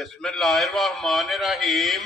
बिस्मिल्लाहिर्रहमानिर्रहीम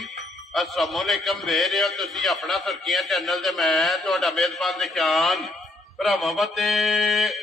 अस्सलाम वालेकुम वेख रहे हो तुसी अपना सुर्खियां चैनल ते मैं तुहाडा मेजबान निशान भरावां वास्ते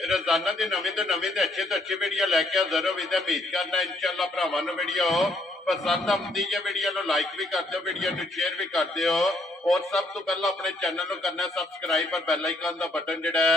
रोजाना की नवीं तो अच्छी वीडियो लैके हाजिर हो उम्मीद करना इंशाअल्लाह भरावां नूं वीडियो पसंद आती है। वीडियो नूं लाइक भी कर दो, वीडियो नूं शेयर भी कर दो और सब तो पहला अपने चैनल नूं करना सबसक्राइब और बैल आइकन का बटन जिहड़ा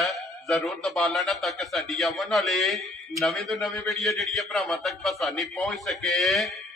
जरूर दबा लेना ताकि साडी आवन वाली नवीं तो नवीं वीडियो जिहड़ी है भरावां तक आसानी पहुंच सके।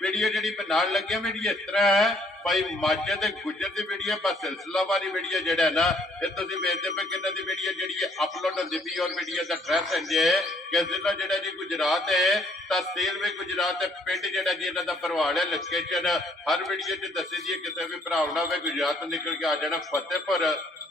वीडियो जिहड़ी बनाउण लगे वीडियो इस तरह है भाई माझे ते गुजर की वीडियो बस सिलसिलावारी वीडियो जिहड़ा है ना ये तुसीं वेखदे पे किन्ना दी वीडियो जिहड़ी है अपलोड होंदी पई और वीडियो दा एड्रैस है जे कि जिला जिहड़ा जी गुजरात है, तहसील भी गुजरात है, पिंड जिहड़ा जी इन्हां दा भरवाड़ है, लोकेशन हर वीडियो च दसी दी है। किसी भी भरा ना होवे गुजरात तो निकल के आ जाना फतेहपुर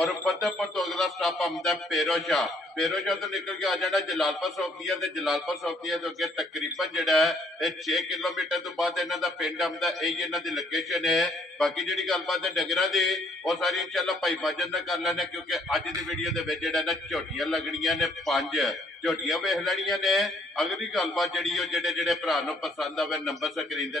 और फतेहपुर तो अगला स्टॉप आंदा पेरोशाह, पेरोशाह तो निकल के आ जाना जलालपुर सौखिया ते जलालपुर सौखिया तो अगे तकरीबन जिहड़ा है 6 किलोमीटर तो बाद इन्हां दा पिंड आंदा, यही इन्हां दी लोकेशन है। बाकी जिहड़ी गलबात है डंगरां दी और सारी इंशाअल्लाह भाई माजन नाल कर लैणे क्योंकि अज दी वीडियो दे विच जिहड़ा ना झोटियां लगणियां ने 5 झोटियां वेख लैणियां ने। अगली गलबात जिहड़ी ओ जिहड़े भरा नूं पसंद आवे नंबर स्क्रीन ते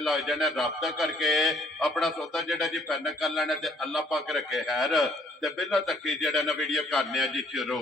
लग जाना, राबता करके अपना सौदा जिहड़ा जी फाइनल कर लैणा ते अल्लाह पाक रखे खैर ते बिल्ला तक जिहड़ा ना वीडियो करने जी शुरू।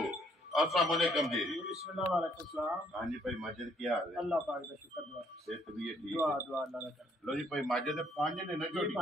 अस्सलाम वालेकुम जी। हाँ जी भाई माजिद क्या हाल है? अल्लाह पाक दा शुक्र दुआ सेहत भी है ठीक दुआ है। दुआ अल्लाह दा कर। लो जी भाई माजिद 5 ने ना जोड़ी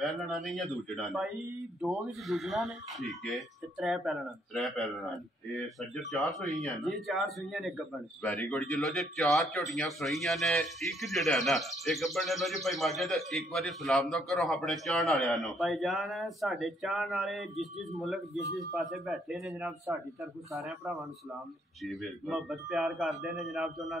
पहलना नहीं या दूजड़ा ने भाई 2 विच दूजड़ा ने ठीक है ते 3 पैलना 3 पहलना ये सज्जर 4 सोईयां ना जी 4 सुइयां ने गब्बन। वेरी गुड जी। लो जी 4 झोटियां सोईयां ने एक जेड़ा है ना एक गब्बन ने। लो जी भाई माजिद एक बार सलाम दो करो अपने चाहण वालियां नु। भाई जान साडे चाहण वाले जिस मुल्क जिस पासे बैठे ने जनाब साडी तरफ सारे भरावां नूं सलाम जी बिल्कुल मोहब्बत प्यार करते हैं जनाब तो उन्हों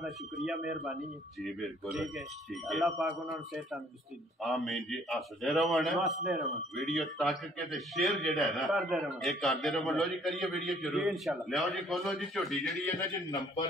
का शुक्रिया मेहरबानी है जी बिल्कुल ठीक है अल्लाह पाक उन्होंने सेहत तंदुरुस्ती दे। आमीन जी। हसदे रहन हसदे रहन वीडियो तक के ते शेयर जेड़ा है ना करदे रहन ये करदे रहन। लो जी करिए वीडियो शुरू इंशाल्लाह। लियाओ जी खोलो जी झोटी जेड़ी है ना जी नंबर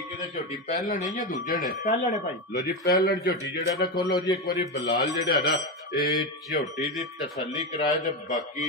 1 दे झोटी पहलन है या दूजे ने? पहले भाई लो जी पहलन झोटी जेड़ा ना खोलो जी एक बारी बिलाल जेड़ा है ना ये झोटी दी तसल्ली कराए ते बाकी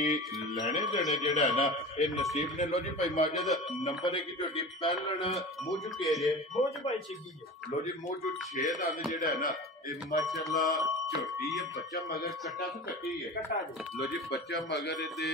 लेने देने जेड़ा है ना ये नसीब ने। लो जी भाई माजिद नंबर 1 झोटी पहलन मुंह चुके जे मुंह भाई छिगी है। लो जी मुंह जो 6 दंद जेड़ा है ना ये माशाल्लाह झोटी है। बच्चा मगर कट्टा तो कट्टी है कट्टा जी। लो जी बच्चा मगर ते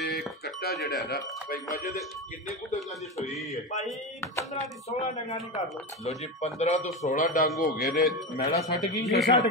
कट्टा जेड़ा है ना भाई माजिद किन्ने को डंगा दी सोई है? भाई 15 दी 16 डंगा नहीं कर लो। लो जी 15 तो 16 डंग हो गए ने। मैला सट गई जी सट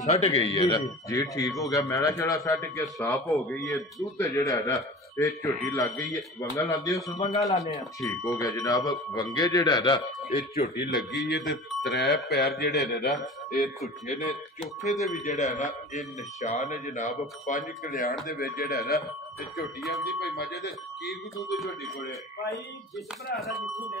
गई है ना जी ठीक हो गया। मैला छड़ा सट के साफ हो गई है। दूध जेड़ा है ना ये झोटी लग गई है। वंगा लाते हो? वंगा लाने ठीक हो गया जनाब। वंगे जेड़ा है ना ये झोटी लगी है ते 3 पैर जेड़े ने ना ये तुछे ने। चौथे दे भी जेड़ा है ना ये निशान है जनाब 5 कल्याण दे विच जेड़ा है ना ते झोटियां दी भाई माजिद की दूध झोटी कोले भाई जिस भरा दा जिथों ले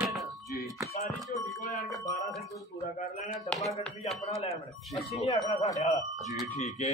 लेना जी सारी झोटी कोले आन के 12 से दूध पूरा कर लेना। डब्बा कट भी अपना ले आवण अस्सी नहीं आखना साडे वाला जी ठीक है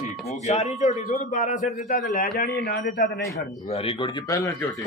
ठीक हो गया। सारी झोटी दूध 12 से दिता ते ले जानी ना दिता ते नहीं खड़नी। वेरी गुड जी। पहले झोटी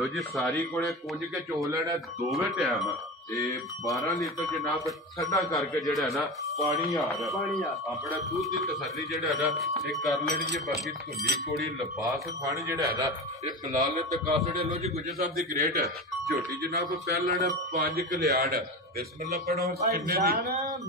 लो जी सारी कोले कुंज के चो लेना दोवें टाइम 12 लीटर जनाब ठंडा करके जेड़ा है ना पानी आ रहा अपना दूध की तसल्ली जेड़ा है ना ये कर लेनी है। बाकी धुली कोड़ी लिबास खाने जेड़ा है ना ये बिलाल ने तका छड़े। लो जी गुजर साहब दी ग्रेट झोटी जनाब पहलण 5 कल्याण बिस्मिल्लाह पढ़ो किन्ने दी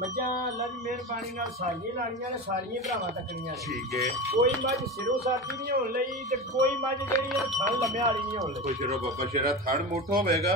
मजा अल्लाह दी मेहरबानी नाल सारियां लाणियां ने सारियां भरावां तकणियां ठीक है। कोई मज सिरों साथी नहीं होण लई ते कोई मज जेड़ी है थण लम्या वाली नहीं होण लई। कोई शेरो बाबा शेरा थण मोटा होवेगा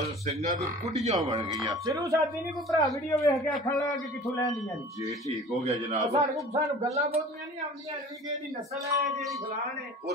और सिंगा तो कुड़ियां बन गई सिरों साथी नहीं कोई भरा वीडियो वेख के आखण लगा कि किथों लैंदियां नहीं जी ठीक हो गया जनाब। सानू गल्लां बहुतियां नहीं आउंदियां भी कि एदी नस्ल है जेड़ी फलान है वो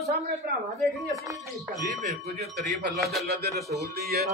सामने भरावां देखनी असली तारीफ करनी जी बिल्कुल जी। तारीफ अल्लाह दे रसूल दी है।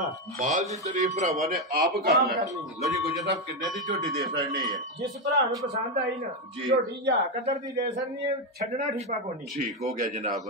माल दी तारीफ भरावां ने आप कर ली। लो जी गुजर साहब किन्ने दी झोटी दे सकने है? जिस भरा नूं पसंद आई ना झोटी या कदर दी दे सकनी है छड्डना ठीपा कोनी। ठीक हो गया जनाब।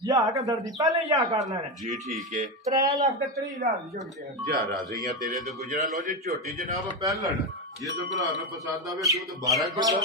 या कदर दी पहले या कर लेना जी ठीक है। 3,30,000 दी झोटी जा राजी है तेरे तो गुजरा। लो जी झोटी जनाब पहलण ये तो भरा में पसंद आवे दूध 12 किलो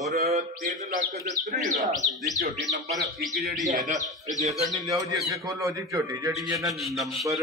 और 3,30,000 दी झोटी नंबर 1 जेड़ी है ना ये दे सकने। लियाओ जी अगे खोलो जी झोटी जेड़ी है ना नंबर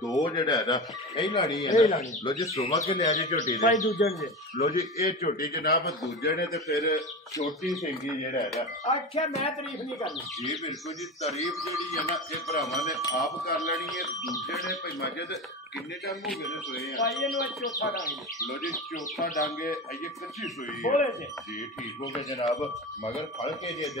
2 जेड़ा है ना यही लानी है ना। लो जी सोमा के लिया जी झोटी भाई दूजन जे। लो जी ये झोटी जनाब दूजे ने ते फिर छोटी सिंगी जेड़ा है ना आख्या मैं तारीफ नहीं करनी जी बिल्कुल जी। तारीफ जेड़ी है ना ये भरावां ने आप कर लेनी है। दूजे ने भाई माजिद ਕਿੰਨੇ ਟਾਈਮ ਹੋ ਗਏ ਨੇ ਸੋਏ ਆ? ਭਾਈ ਇਹਨੂੰ ਅੱਜ ਚੌਥਾ ਡੰਗ ਲੋ ਜੀ ਚੌਥਾ ਡੰਗ ਇਹ ਕੱਚੀ ਸੂਈ ਹੈ ਬੋਲੇ ਤੇ ਜੀ ਠੀਕ ਹੋ ਗਿਆ ਜਨਾਬ ਮਗਰ ਫੜ ਕੇ ਜੀ ਇਹਦੇ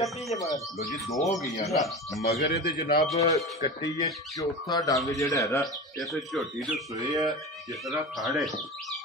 ਕੱਟੀ ਜੇ ਮਗਰ ਲੋ ਜੀ ਦੋ ਹੋ ਗਈਆਂ ਨਾ ਮਗਰ ਇਹਦੇ ਜਨਾਬ ਕੱਟੀ ਇਹ ਚੌਥਾ ਡੰਗ ਜਿਹੜਾ ਹੈ ਨਾ ਇਹ ਤੇ ਝੋਟੀ ਦੇ ਸੋਏ ਆ ਜਿਸ ਤਰ੍ਹਾਂ ਖਾੜੇ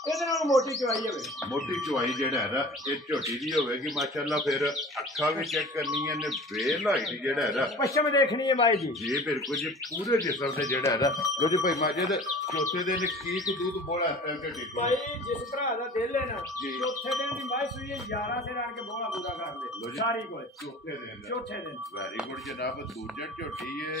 ਇਹਦੇ ਨਾਲ ਮੋਟੀ ਚਵਾਈ ਹੋਵੇ ਮੋਟੀ ਚੁਆਈ ਜਿਹੜਾ ਹੈ ਨਾ ਇਹ ਝੋਟੀ ਦੀ ਹੋਵੇਗੀ ਮਾਸ਼ਾਅੱਲਾ ਫਿਰ ਅੱਖਾਂ ਵੀ ਚੈੱਕ ਕਰਨੀਆਂ ਨੇ ਵੇਲ ਹਾਈਟ ਜਿਹੜਾ ਹੈ ਨਾ ਪੱਛਮ ਦੇਖਣੀ ਹੈ ਮਾਈ ਜੀ ਜੀ ਬਿਲਕੁਲ ਜੀ ਪੂਰੇ ਜਿਸਮ ਤੇ ਜਿਹੜਾ ਹੈ ਨਾ ਲੋ ਜੀ ਭਾਈ ਮਾਜਦ ਚੌਥੇ ਦਿਨ ਕੀ ਕੁ ਦੁੱਧ ਬੋਲਾ ਹੈ ਝੋਟੀ ਕੋਲ ਭਾਈ ਜਿਸ ਭਰਾ ਦਾ ਦਿਲ ਹੈ ਨਾ ਜੀ। ਚੌਥੇ ਦਿਨ ਦੀ ਮਾਈ ਸੂਈ 11 ਸੇ ਆਣ ਕੇ ਬੋਲਾ ਪੂਰਾ ਕਰ ਲਓ ਲੈ ਜੀ। ਸਾਰੀ ਕੋਲ ਚੌਥੇ ਦਿਨ ਵੈਰੀ ਗੁੱਡ ਜਨਾਬ ਦੂਜਾ ਝੋਟੀ ਹੈ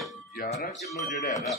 11 ਕਿਲੋ ਜਿਹੜਾ ਹੈ ਨਾ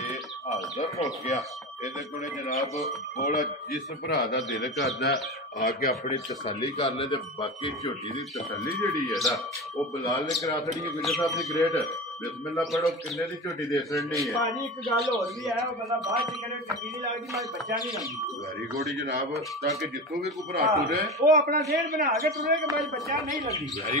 ਇਹ ਹਾਜ਼ਰ ਹੋ ਗਿਆ ਇਹਦੇ ਕੋਲੇ ਜਨਾਬ ਬੋਲਾ ਜਿਸ ਭਰਾ ਦਾ ਦਿਲ ਕਰਦਾ ਆ ਕੇ ਆਪਣੀ ਤਸੱਲੀ ਕਰ ਲੈ ਤੇ ਬਾਕੀ ਝੋਟੀ ਦੀ ਤਸੱਲੀ ਜਿਹੜੀ ਹੈ ਨਾ ਉਹ ਬਲਾਲ ਨੇ ਕਰਾ ਛੜੀ ਹੈ ਗੁਜਰ ਸਾਹਿਬ ਦੀ ਗ੍ਰੇਟ ਬਿਸਮਿਲ੍ਲਾ ਪੜੋ ਕਿੰਨੇ ਦੀ ਝੋਟੀ ਦੇ ਸਕਣੀ ਹੈ ਭਾਜੀ ਇੱਕ ਗੱਲ ਹੋਰ ਵੀ ਹੈ ਉਹ ਬੰਦਾ ਬਾਅਦ ਚ ਕਰੇ ਚੰਗੀ ਨਹੀਂ ਲੱਗਦੀ ਮਾਈ ਬੱਚਾ ਨਹੀਂ ਲੱਗਦੀ ਵੈਰੀ ਗੁੱਡ ਜਨਾਬ ਤਾਂ ਕਿ ਜਿੱਥੋਂ ਵੀ ਕੋਈ ਭਰਾ ਟੁਰੇ ਉਹ ਆਪਣਾ ਡੇਢ ਬਣਾ ਕੇ ਟੁਰੇ ਕਿ ਮਾਈ ਬੱਚਾ ਨਹੀਂ ਲੱਗਦੀ ਵੈਰੀ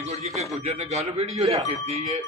ਗੁੱਡ ਜੀ ਕਿ ਗੁਜਰ ਨੇ ਗੱਲ ਵੀਡੀਓ ਜੇ ਕੀਤੀ ਹੈ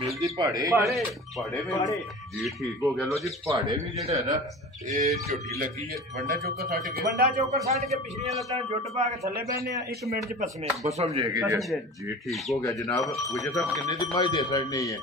ਮਿਲਦੀ ਪਹਾੜੇ ਪਹਾੜੇ ਜੀ ਠੀਕ ਹੋ ਗਿਆ ਲੋ ਜੀ ਪਹਾੜੇ ਵੀ ਜਿਹੜਾ ਹੈ ਨਾ ਇਹ ਝੋਟੀ ਲੱਗੀ ਹੈ ਵੰਡਾ ਚੌਕਾ ਛੱਡ ਕੇ ਵੱਡਾ ਚੋਕਰ ਛੱਡ ਕੇ ਪਿਛਲੀਆਂ ਲੱਤਾਂ ਜੁੱਟ ਪਾ ਕੇ ਥੱਲੇ ਬਹਿਨੇ ਆ 1 ਮਿੰਟ ਚ ਪਸਮੇ ਬਸ ਸਮਝੇਗੇ ਜੀ ਠੀਕ ਹੋ ਗਿਆ ਜਨਾਬ ਗੁਜਰ ਸਾਹਿਬ ਕਿੰਨੇ ਦੀ ਮਾਈ ਦੇ ਸਕਣੀ ਹੈ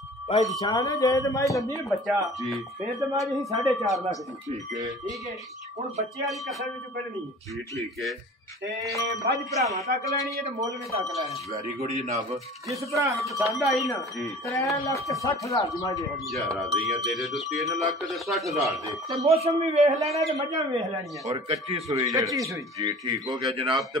ਭਾਈ ਨਿਸ਼ਾਨ ਹੈ ਜੇ ਤੇ ਮਾਈ ਲੰਦੀ ਨੇ ਬੱਚਾ ਜੀ ਫਿਰ ਤੇ ਮਾਈ ਅਸੀਂ 4.5 ਲੱਖ ਦੀ ਠੀਕ ਹੈ ਹੁਣ ਬੱਚਿਆਂ ਦੀ ਕਸਰ ਵਿੱਚ ਕੱਢਣੀ ਹੈ ਜੀ ਠੀਕ ਹੈ ਤੇ ਮੱਝ ਭਰਾਵਾਂ ਤੱਕ ਲੈਣੀ ਹੈ ਤੇ ਮੁੱਲ ਵੀ ਤੱਕ ਲੈਣਾ ਵੈਰੀ ਗੁੱਡ ਜਨਾਬ ਜਿਸ ਭਰਾ ਨੂੰ ਪਸੰਦ ਆਈ ਨਾ ਜੀ 3,60,000 ਦੀ ਮੱਝ ਹੈ ਜਾ ਰਾਜ਼ੀ ਆ ਤੇਰੇ ਤੋਂ 3 ਲੱਖ ਤੇ 60,000 ਦੇ ਤੇ ਮੌਸਮ ਵੀ ਵੇਖ ਲੈਣਾ ਤੇ ਮੱਝਾਂ ਵੀ ਵੇਖ ਲੈਣੀਆਂ ਔਰ ਕੱਚੀ ਸੂਈ ਕੱਚੀ ਸੂਈ ਜੀ ਠੀਕ ਹੋ ਗਿਆ ਜਨਾਬ ਤੇ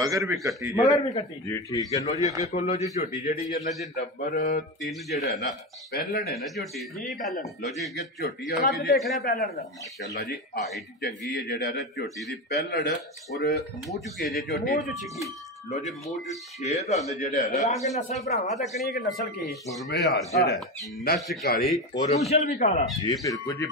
ਮਗਰ ਵੀ ਕੱਟੀ ਮਗਰ ਵੀ ਕੱਟੀ ਜੀ ਠੀਕ ਹੈ ਲੋ ਜੀ ਅੱਗੇ ਖੋਲੋ ਜੀ ਝੋਟੀ ਜਿਹੜੀ ਹੈ ਨਾ ਜੀ ਨੰਬਰ 3 ਜਿਹੜਾ ਹੈ ਨਾ ਪਹਿਲਣ ਹੈ ਨਾ ਝੋਟੀ ਜੀ ਪਹਿਲਣ ਲੋ ਜੀ ਅੱਗੇ ਝੋਟੀ ਆ ਕੱਦ ਗਈ ਜੀ ਦੇਖਣਾ ਪਹਿਲਣ ਦਾ ਮਾਸ਼ਾਅੱਲਾ ਜੀ ਹਾਈਟ ਚੰਗੀ ਹੈ ਜਿਹੜਾ ਨਾ ਝੋਟੀ ਦੀ ਪਹਿਲਣ ਔਰ ਮੂੰਹ ਚੁਕੇ ਜੇ ਝੋਟੀ ਮੂੰਹ ਚ ਛਿੱਕੀ ਲੋ ਜੀ ਮੂੰਹ ਚ 6 ਦੰਦ ਜਿਹੜਾ ਹੈ ਨਾ ਰੰਗ ਨਸਲ ਭਰਾਵਾਂ ਤੱਕਣੀ ਹੈ ਕਿ ਨਸਲ ਕੀ ਸੁਰਮੇ ਹਾਰ ਜਿਹੜਾ ਨਸ ਕਾਲੀ ਔਰ ਕੁਸ਼ਲ ਵੀ ਕਾਲਾ ਜੀ ਬਿਲਕੁਲ ਜੀ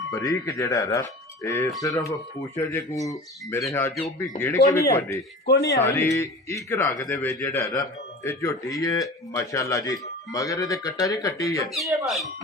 ਬਰੀਕ ਜਿਹੜਾ ਹੈ ਨਾ ਇਹ ਸਿਰਫ ਪੂਛਲ ਜੇ ਕੋ ਮੇਰੇ ਖਿਆਲ ਚ ਉਹ ਵੀ ਗਿਣ ਕੇ ਵੀ ਤੁਹਾਡੇ ਸਾਰੀ ਇੱਕ ਰੰਗ ਦੇ ਵਿੱਚ ਜਿਹੜਾ ਹੈ ਨਾ ਇਹ ਝੋਟੀ ਹੈ ਮਾਸ਼ਾਅੱਲਾ ਜੀ ਮਗਰ ਇਹਦੇ ਕੱਟਾ ਜੇ ਕੱਟੀ ਹੈ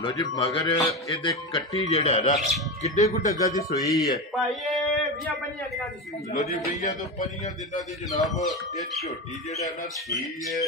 ਲੋ ਜੀ ਮਗਰ ਇਹਦੇ ਕੱਟੀ ਜਿਹੜਾ ਹੈ ਨਾ ਕਿੱਡੇ ਕੁ ਡੱਗਾ ਦੀ ਸੋਈ ਹੈ ਭਾਈ ਇਹ 20-25 ਦਿਨਾਂ ਦੀ ਸੂਈ ਲੋ ਜੀ 20 ਦਿਨਾਂ ਦੀ ਜਨਾਬ ਇਹ ਝੋਟੀ ਜਿਹੜਾ ਨਾ ਸੂਈ ਹੈ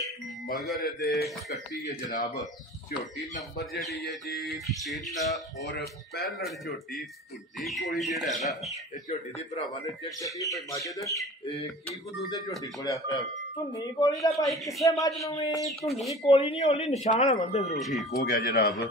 ਮਗਰ ਇਹਦੇ ਕੱਟੀ ਹੈ ਜਨਾਬ ਝੋਟੀ ਨੰਬਰ ਜਿਹੜੀ ਹੈ ਜੀ 3 ਔਰ ਪਹਿਲਣ ਝੋਟੀ ਧੁੱਡੀ ਕੋਲੀ ਜਿਹੜਾ ਹੈ ਨਾ ਇਹ ਝੋਟੀ ਦੀ ਭਰਾਵਾਂ ਨੇ ਚੈੱਕ ਕੀਤੀ ਹੈ ਮਾਜੇ ਦੇ ਕੀ ਕੁ ਦੁੱਧ ਝੋਟੀ ਕੋਲੇ ਆਇਆ ਧੁੰਨੀ ਕੋਲੀ ਦਾ ਭਾਈ ਕਿਸੇ ਮੱਝ ਨੂੰ ਵੀ ਧੁੰਨੀ ਕੋਲੀ ਨਹੀਂ ਹੋਲੀ ਨਿਸ਼ਾਨ ਹੁੰਦੇ ਜ਼ਰੂਰ ਠੀਕ ਹੋ ਗਿਆ ਜਨਾਬ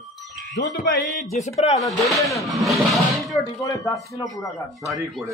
ਦੁੱਧ ਭਾਈ ਜਿਸ ਭਰਾ ਦਾ ਦਿਲ ਹੈ ਨਾ ਸਾਰੀ ਝੋਟੀ ਕੋਲੇ 10 ਕਿਲੋ ਪੂਰਾ ਕਰ ਸਾਰੀ ਕੋਲੇ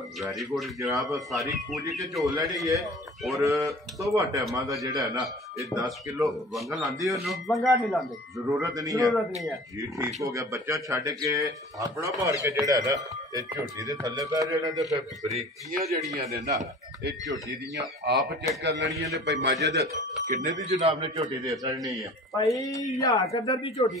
ਵੈਰੀ ਗੁੱਡ ਜਨਾਬ ਸਾਰੀ ਕੁਝ ਕੇ ਝੋਲ ਲੈਣੀ ਹੈ ਔਰ ਦੋਵਾਂ ਟਾਈਮਾਂ ਦਾ ਜਿਹੜਾ ਹੈ ਨਾ ਇਹ 10 ਕਿਲੋ ਵੰਗਾ ਲਾਂਦੀ ਉਹਨੂੰ ਵੰਗਾ ਨਹੀਂ ਲਾਂਦੇ ਜ਼ਰੂਰਤ ਨਹੀਂ ਹੈ ਜੀ ਠੀਕ ਹੋ ਗਿਆ ਬੱਚਾ ਛੱਡ ਕੇ ਆਪਣਾ ਭਾਰ ਕੇ ਜਿਹੜਾ ਹੈ ਨਾ ਇਹ ਝੋਟੀ ਦੇ ਥੱਲੇ ਪੈ ਜਾਣਾ ਤੇ ਫਿਰ ਬਰੀਕੀਆਂ ਜਿਹੜੀਆਂ ਨੇ ਨਾ ਇਹ ਝੋਟੀ ਦੀਆਂ ਆਪ ਚੈੱਕ ਕਰ ਲੈਣੀਆਂ ਨੇ ਭਾਈ ਮਾਜਦ ਕਿੰਨੇ ਦੀ ਜਨਾਬ ਨੇ ਝੋਟੀ ਦੇ ਸਕਣੀ ਹੈ ਭਾਈ ਹਜ਼ਾਰ ਕਦਰ ਦੀ ਝੋਟੀ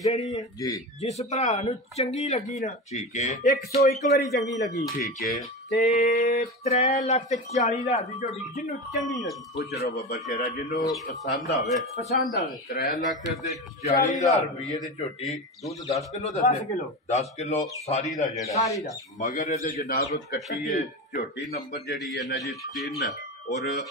ਦੇਣੀ ਹੈ ਜੀ ਜਿਸ ਭਰਾ ਨੂੰ ਚੰਗੀ ਲੱਗੀ ਨਾ ਠੀਕ ਹੈ 101 ਵਾਰੀ ਚੰਗੀ ਲੱਗੀ ਠੀਕ ਹੈ ਤੇ 3,40,000 ਦੀ ਝੋਟੀ ਜਿਹਨੂੰ ਚੰਗੀ ਲੱਗੀ ਪੁੱਛ ਰੋ ਬੱਬਾ ਸ਼ੇਰਾ ਜਿਹਨੂੰ ਪਸੰਦ ਆਵੇ 3,40,000 ਰੁਪਏ ਦੀ ਝੋਟੀ ਦੁੱਧ 10 ਕਿਲੋ ਦੱਸੇ 10 ਕਿਲੋ ਸਾਰੀ ਦਾ ਜਿਹੜਾ ਮਗਰ ਇਹਦੇ ਜਨਾਬ ਕੱਟੀ ਹੈ ਝੋਟੀ ਨੰਬਰ ਜਿਹੜੀ ਹੈ ਨਾ ਜੀ 3 ਔਰ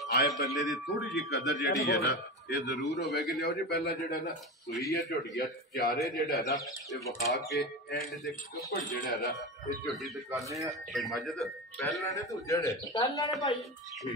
ਆਏ ਬੰਦੇ ਦੀ ਥੋੜੀ ਜਿਹੀ ਕਦਰ ਜਿਹੜੀ ਹੈ ਨਾ ਇਹ ਜ਼ਰੂਰ ਹੋਵੇਗੀ ਲਿਓ ਜੀ ਪਹਿਲਾਂ ਜਿਹੜਾ ਨਾ ਸੂਈ ਹੈ ਝੋਟੀਆਂ ਚਾਰੇ ਜਿਹੜਾ ਨਾ ਇਹ ਵਿਖਾ ਕੇ ਐਂਡ ਦੇ ਕੱਪੜ ਜਿਹੜਾ ਨਾ ਇਹ ਝੋਟੀ ਦੁਕਾਨੇ ਆ ਭਾਈ ਮਜਦ ਪਹਿਲਾਂ ਨੇ ਤੂੰ ਜੜੇ ਪਹਿਲਾਂ ਨੇ ਭਾਈ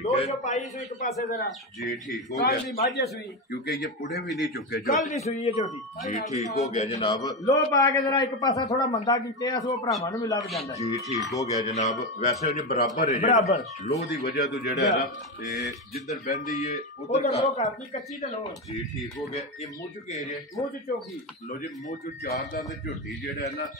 ਦੋ ਜੋ ਪਾਈ ਸੂ ਇੱਕ ਪਾਸੇ ਜ਼ਰਾ ਜੀ ਠੀਕ ਹੋ ਗਿਆ ਕੱਲ ਦੀ ਮਾਝੇ ਸੂਈ ਕਿਉਂਕਿ ਇਹ ਪੁੜੇ ਵੀ ਨਹੀਂ ਚੁੱਕੇ ਕੱਲ ਦੀ ਸੂਈ ਹੈ ਝੋਟੀ ਜੀ ਠੀਕ ਹੋ ਗਿਆ ਜਨਾਬ ਲੋ ਪਾ ਕੇ ਜ਼ਰਾ ਇੱਕ ਪਾਸਾ ਥੋੜਾ ਮੰਦਾ ਕੀਤੇ ਆ ਸੋ ਭਰਾਵਾਂ ਨੂੰ ਵੀ ਲੱਗ ਜਾਂਦਾ ਜੀ ਠੀਕ ਹੋ ਗਿਆ ਜਨਾਬ ਵੈਸੇ ਜੇ ਬਰਾਬਰ ਹੈ ਬਰਾਬਰ ਲੋ ਦੀ ਵਜ੍ਹਾ ਤੋਂ ਜਿਹੜਾ ਨਾ ਤੇ ਜਿੱਧਰ ਬੈੰਦੀ ਏ ਉਧਰ ਲੋ ਕਰਦੀ ਕੱਚੀ ਤੇ ਲੋ ਜੀ ਠੀਕ ਹੋ ਗਿਆ ਇਹ ਮੂੰਹ ਚੁਕੇ ਜੇ ਮੂੰਹ ਚ ਚੋਕੀ ਲੋ ਜੀ ਮੂੰਹ ਚ 4 ਦੰਦ ਝੋਟੀ ਜਿਹੜਾ ਨਾ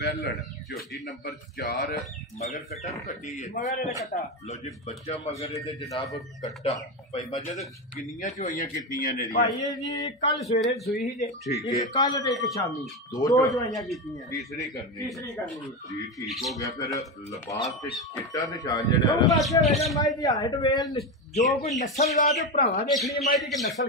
ਪਹਿਲਣ ਝੋਟੀ ਨੰਬਰ 4 ਮਗਰ ਕੱਟਾ ਕੱਟੀ ਹੈ ਮਗਰ ਇਹਨੇ ਕੱਟਾ ਲੋ ਜੀ ਬੱਚਾ ਮਗਰ ਇਹਦੇ ਜਨਾਬ ਕੱਟਾ ਭਾਈ ਮਜਦ ਕਿੰਨੀਆਂ ਚੋਈਆਂ ਕੀਤੀਆਂ ਨੇ ਭਾਈ ਇਹ ਜੀ ਕੱਲ ਸਵੇਰੇ ਸੂਈ ਸੀ ਜੇ ਇੱਕ ਕੱਲ ਤੇ ਇੱਕ ਸ਼ਾਮੀ ਦੋ ਚੋਈਆਂ ਕੀਤੀਆਂ ਤੀਸਰੀ ਕਰਨੀ ਜੀ ਠੀਕ ਹੋ ਗਿਆ ਫਿਰ ਲਿਬਾਸ ਤੇ ਚਿੱਟਾ ਨਿਸ਼ਾਨ ਜਿਹੜਾ ਉਹ ਪਾਸੇ ਵੇਲੇ ਮਾਈ ਦੀ ਹਾਈਟ ਵੇਲ जो कोई नस्ल ला तो भरावा देखनी है माई की नस्ल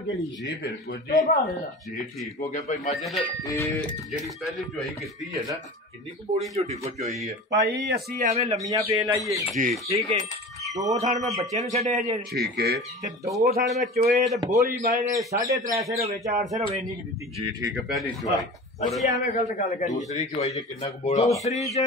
के लिए जी बिल्कुल तो जी भावे दा जी ठीक हो गया भाई माजिद ਜਿਹੜੀ ਪਹਿਲੀ ਚੋਈ ਕੀਤੀ ਹੈ ਨਾ ਕਿੰਨੀ ਕੁ ਬੋੜੀ ਝੋਟੀ ਕੋ ਚੋਈ ਹੈ ਭਾਈ ਅਸੀਂ ਐਵੇਂ ਲੰਮੀਆਂ ਪੇ ਲਾਈਏ ਜੀ ਠੀਕ ਹੈ ਦੋ ਥਣ ਮੈਂ ਬੱਚੇ ਨੂੰ ਛੱਡੇ ਹਜੇ ਠੀਕ ਹੈ ਤੇ ਦੋ ਥਣ ਮੈਂ ਚੋਏ ਤੇ ਬੋਲੀ ਮਾਈ ਨੇ 3.5 ਸਿਰ ਹੋਵੇ 4 ਸਿਰ ਹੋਵੇ ਨਹੀਂ ਦਿੱਤੀ ਜੀ ਠੀਕ ਹੈ ਪਹਿਲੀ ਚੋਈ ਅਸੀਂ ਐਵੇਂ ਗਲਤ ਗੱਲ ਕਰੀਏ ਦੂਸਰੀ ਚੋਈ ਚ ਕਿੰਨਾ ਕੁ ਬੋਲਾ ਦੂਸਰੀ ਚ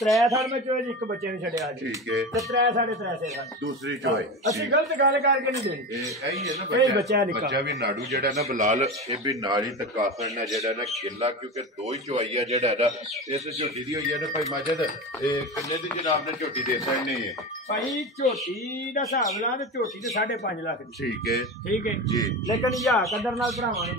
3 ਥਣ ਮੈਂ ਚੋਏ ਇੱਕ ਬੱਚੇ ਨੂੰ ਛੱਡਿਆ ਜੀ ਠੀਕ ਹੈ ਤੇ 3 3.5 ਸਿਰ ਦੂਸਰੀ ਚੋਈ ਅਸੀਂ ਗਲਤ ਗੱਲ ਕਰਕੇ ਨਹੀਂ ਦੇਣੀ ਇਹ ਇਹੀ ਹੈ ਨਾ ਇਹ ਬੱਚਾ ਨਿੱਕਾ। ਬੱਚਾ ਵੀ ਨਾੜੂ ਜਿਹੜਾ ਨਾ ਬਲਾਲ ਇਹ ਵੀ ਨਾਲ ਹੀ ਤਕਾਸਣ ਨਾ ਜਿਹੜਾ ਨਾ ਕਿੱਲਾ ਕਿਉਂਕਿ ਦੋ ਹੀ ਚੋਈਆ ਜਿਹੜਾ ਨਾ ਇਸ ਝੋਟੀ ਦੀ ਹੋਈ ਹੈ ਨਾ ਭਾਈ ਮਾਜਦ ਇਹ ਕਿੰਨੇ ਦੀ ਜਨਾਬ ਨੇ ਝੋਟੀ ਦੇ ਸਕਣੀ ਹੈ ਭਾਈ ਝੋਟੀ ਦਾ ਹਿਸਾਬ ਲਾ ਤੇ ਝੋਟੀ ਤੇ 5.5 ਲੱਖ ਦੀ ਠੀਕ ਹੈ ਠੀਕ ਹੈ ਜੀ ਲੇਕਿਨ ਯਾ ਕਦਰ ਨਾਲ ਭਰਾਵਾਂ ਨੂੰ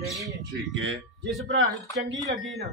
ਦੇਣੀ ਹੈ ਠੀਕ ਹੈ ਜਿਸ ਭਰਾ ਨੂੰ ਚੰਗੀ ਲੱਗੀ ਨਾ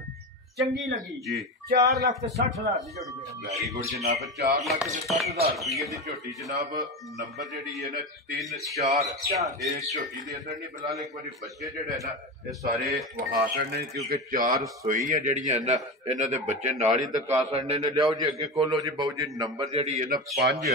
ਚੰਗੀ ਲੱਗੀ ਜੀ 4 ਲੱਖ ਤੇ 60,000 ਦੀ ਝੋਟੀ ਦੇਣੀ ਵੈਰੀ ਗੁੱਡ ਜਨਾਬ 4 ਲੱਖ ਤੇ 60,000 ਰੁਪਏ ਦੀ ਝੋਟੀ ਜਨਾਬ ਨੰਬਰ ਜਿਹੜੀ ਹੈ ਨਾ 3 4 ਚਾਰ। ਇਹ ਝੋਟੀ ਦੇ ਅਸਰ ਨਹੀਂ ਬਲਾਲ ਇੱਕ ਵਾਰੀ ਬੱਚੇ ਜਿਹੜੇ ਹੈ ਨਾ ਇਹ ਸਾਰੇ ਵਹਾਸਣ ਨੇ ਕਿਉਂਕਿ 4 ਸੋਈਆਂ ਜਿਹੜੀਆਂ ਨਾ ਇਹਨਾਂ ਦੇ ਬੱਚੇ ਨਾਲ ਹੀ ਦਕਾ ਸੜਨੇ ਨੇ ਲਿਆਓ ਜੀ ਅੱਗੇ ਖੋਲੋ ਜੀ ਬਾਊ ਜੀ ਨੰਬਰ ਜਿਹੜੀ ਹੈ ਨਾ 5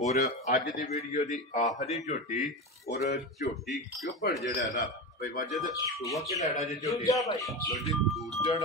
ਔਰ ਅੱਜ ਦੀ ਵੀਡੀਓ ਦੀ ਆਖਰੀ ਝੋਟੀ ਔਰ ਝੋਟੀ ਕਿਉਂ ਜਿਹੜਾ ਹੈ ਨਾ ਭਾਈ ਮਾਜਦ ਸੁਬਾ ਕੇ ਲੈਣਾ ਜੀ ਝੋਟੀ ਦੂਜਾ ਭਾਈ ਲੋ ਜੀ ਦੂਜਣ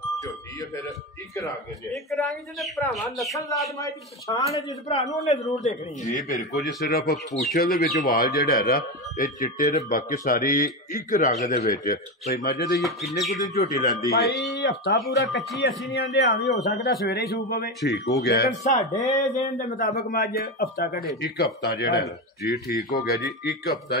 ਝੋਟੀ ਹੈ ਫਿਰ ਇੱਕ ਰੰਗ ਜੇ ਇੱਕ ਰੰਗ ਜਿਹਨੇ ਭਰਾਵਾਂ ਨਸਲ ਲਾਜ਼ਮਾਈ ਦੀ ਪਛਾਣ ਹੈ ਜਿਸ ਭਰਾ ਨੂੰ ਉਹਨੇ ਜ਼ਰੂਰ ਦੇਖਣੀ ਹੈ ਜੀ ਬਿਲਕੁਲ ਜੀ ਸਿਰਫ ਪੂਛਲ ਦੇ ਵਿੱਚ ਵਾਲ ਜਿਹੜਾ ਹੈ ਨਾ ਇਹ ਚਿੱਟੇ ਤੇ ਬਾਕੀ ਸਾਰੀ ਇੱਕ ਰੰਗ ਦੇ ਵਿੱਚ ਭਾਈ ਮਾਜਦ ਇਹ ਕਿੰਨੇ ਕੁ ਦੀ ਝੋਟੀ ਲੈਂਦੀ ਹੈ ਭਾਈ ਹਫਤਾ ਪੂਰਾ ਕੱਚੀ ਅਸੀਂ ਨਹੀਂ ਆਂਦੇ ਆ ਵੀ ਹੋ ਸਕਦਾ ਸਵੇਰੇ ਹੀ ਸੂਪ ਪਵੇ ਠੀਕ ਹੋ ਗਿਆ ਲੇਕਿਨ ਸਾਡੇ ਦਿਨ ਦੇ ਮੁਤਾਬਕ ਮੈਂ ਅੱਜ ਹਫਤਾ ਕੱਢੇ ਇੱਕ ਹਫਤਾ ਜਿਹੜਾ ਹੈ। ਜੀ ਠੀਕ ਹੋ ਗਿਆ ਜੀ ਇੱਕ ਹਫਤਾ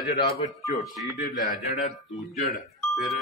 ਜਨਾਬ ਝੋਟੀ ਦੇ ਲੈ ਜਾਣਾ ਦੂਜਣ ਫਿਰ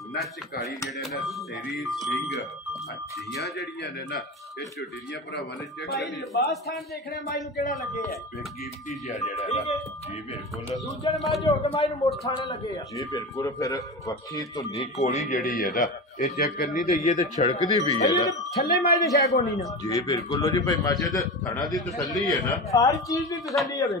ਨੱਚ ਕਾਲੀ ਜਿਹੜੇ ਨੇ ਸੇਰੀ ਸਿੰਘ ਹੱਡੀਆਂ ਜਿਹੜੀਆਂ ਨੇ ਨਾ ਇਹ ਝੋਟੀ ਦੀਆਂ ਭਰਾਵਾਂ ਨੇ ਚੈੱਕ ਭਾਈ ਕਰਨੀ ਲਿਬਾਸ ਖਾਨ ਦੇਖਣੇ ਮਾਈ ਨੂੰ ਕਿਹੜਾ ਲੱਗੇ ਹੈ ਫਿਰ ਕੀਮਤੀ ਜਿਹਾ ਜਿਹੜਾ ਹੈ ਨਾ ਜੀ ਬਿਲਕੁਲ ਦੂਜਣ ਮਾਈ ਹੋ ਕੇ ਮਾਈ ਨੂੰ ਮੋਟ ਖਾਣੇ ਲੱਗੇ ਆ ਜੀ ਬਿਲਕੁਲ ਫਿਰ ਵੱਖੀ ਧੁੰਨੀ ਕੋਲੀ ਜਿਹੜੀ ਹੈ ਨਾ ਇਹ ਚੈੱਕ ਕਰਨੀ ਤੇ ਇਹ ਤੇ ਛੜਕਦੀ ਪਈ ਹੈ ਨਾ ਇਹ ਥੱਲੇ ਮਾਈ ਦੇ ਸ਼ੈਕ ਹੋਣੀ ਨਾ ਜੀ ਬਿਲਕੁਲ ਲੋ ਜੀ ਭਾਈ ਮਾਜਦ ਥਣਾ ਦੀ ਤਸੱਲੀ ਹੈ ਨਾ ਹਰ ਚੀਜ਼ ਦੀ ਤਸੱਲੀ ਹੋਵੇ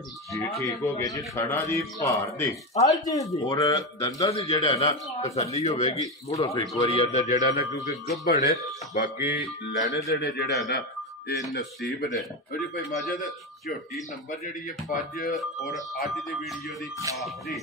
ਜੀ ਜੀ ਠੀਕ ਹੋ ਗਿਆ ਜੀ ਥਣਾ ਦੀ ਭਾਰ ਦੀ ਹਰ ਚੀਜ਼ ਦੀ ਔਰ ਦੰਦਾਂ ਦੀ ਜਿਹੜਾ ਹੈ ਨਾ ਤਸੱਲੀ ਹੋਵੇਗੀ ਮੁੜੋ ਸੋ ਇੱਕ ਵਾਰੀ ਅੰਦਰ ਜਿਹੜਾ ਨਾ ਕਿਉਂਕਿ ਗੱਭਣ ਹੈ ਬਾਕੀ ਲੈਣੇ ਦੇਣੇ ਜਿਹੜਾ ਹੈ ਨਾ ਇਹ ਨਸੀਬ ਨੇ ਜੀ ਭਾਈ ਮਾਜਦ ਝੋਟੀ ਨੰਬਰ ਜਿਹੜੀ ਹੈ 5 ਔਰ ਅੱਜ ਦੀ ਵੀਡੀਓ ਦੀ ਆਖਰੀ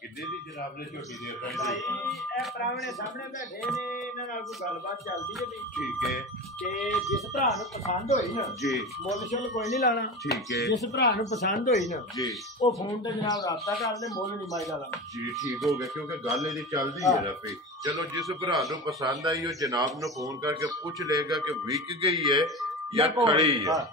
ਕਿੰਨੇ ਦੀ ਜਨਾਬ ਨੇ ਝੋਟੀ ਦੇ ਭਾਈ ਦਿੱਤੀ ਇਹ ਪ੍ਰਾਹੁਣੇ ਸਾਹਮਣੇ ਬੈਠੇ ਨੇ ਇਹਨਾਂ ਨਾਲ ਕੋਈ ਗੱਲਬਾਤ ਚੱਲਦੀ ਹੈ ਵੀ ਠੀਕ ਹੈ ਕਿ ਜਿਸ ਭਰਾ ਨੂੰ ਪਸੰਦ ਹੋਈ ਨਾ ਜੀ ਮੁੱਲ ਸ਼ੁੱਲ ਕੋਈ ਨਹੀਂ ਲਾਣਾ ਠੀਕ ਹੈ ਜਿਸ ਭਰਾ ਨੂੰ ਪਸੰਦ ਹੋਈ ਨਾ ਜੀ ਉਹ ਫੋਨ ਤੇ ਜਨਾਬ ਰਾਬਤਾ ਕਰ ਲੈ ਮੁੱਲ ਨਹੀਂ ਮਾਈ ਲਾਣਾ ਜੀ ਠੀਕ ਹੋ ਗਿਆ ਕਿਉਂਕਿ ਗੱਲ ਇਹਦੀ ਚੱਲਦੀ ਹੈ ਨਾ ਫੇ ਚਲੋ ਜਿਸ ਭਰਾ ਨੂੰ ਪਸੰਦ ਆਈ ਉਹ ਜਨਾਬ ਨੂੰ ਫੋਨ ਕਰਕੇ ਪੁੱਛ ਲਏਗਾ ਕਿ ਵਿਕ ਗਈ ਹੈ ਜਾਂ ਖੜੀ ਹੈ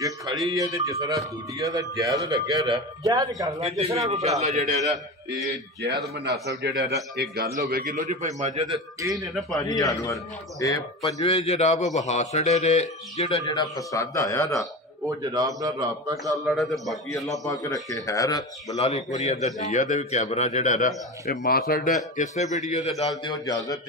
ਜੇ ਖੜੀ ਹੈ ਤੇ ਜਿਸ ਤਰ੍ਹਾਂ ਦੂਜੀਆਂ ਦਾ ਜਾਇਜ਼ ਲੱਗਿਆ ਨਾ ਜਾਇਜ਼ ਕਰ ਲੈ ਜਿਸ ਤਰ੍ਹਾਂ ਕੋਈ ਇਨਸ਼ਾਅੱਲਾ ਜਿਹੜਾ ਨਾ ਇਹ ਜਾਇਜ਼ ਮਨਾਸਬ ਜਿਹੜਾ ਨਾ ਇਹ ਗੱਲ ਹੋਵੇਗੀ ਲੋ ਜੀ ਭਾਈ ਮਾਜਦ ਇਹ ਨੇ ਨਾ ਪੰਜ ਜਾਨਵਰ ਇਹ ਪੰਜਵੇਂ ਜਨਾਬ ਵਹਾਸੜੇ ਦੇ ਜਿਹੜਾ ਪਸੰਦ ਆਇਆ ਨਾ ਉਹ ਜਨਾਬ ਨਾਲ ਰਾਬਤਾ ਕਰ ਲੈਣਾ ਤੇ ਬਾਕੀ ਅੱਲਾਹ ਪਾਕ ਰੱਖੇ ਹੈਰ ਬਲਾਲ ਇੱਕ ਵਾਰੀ ਅੰਦਰ ਜੀਆ ਦੇ ਵੀ ਕੈਮਰਾ ਜਿਹੜਾ ਨਾ ਇਹ ਮਾਸੜ ਇਸੇ ਵੀਡੀਓ ਦੇ ਨਾਲ ਦਿਓ ਇਜਾਜ਼ਤ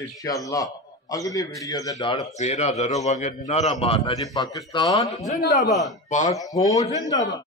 ਇਨਸ਼ਾਅੱਲਾ ਅਗਲੀ ਵੀਡੀਓ ਦੇ ਨਾਲ ਫੇਰ ਹਾਜ਼ਰ ਹੋਵਾਂਗੇ ਨਾਰਾ ਮਾਰਨਾ ਜੀ ਪਾਕਿਸਤਾਨ ਜ਼ਿੰਦਾਬਾਦ ਪਾਕ ਫੌਜ ਜ਼ਿੰਦਾਬਾਦ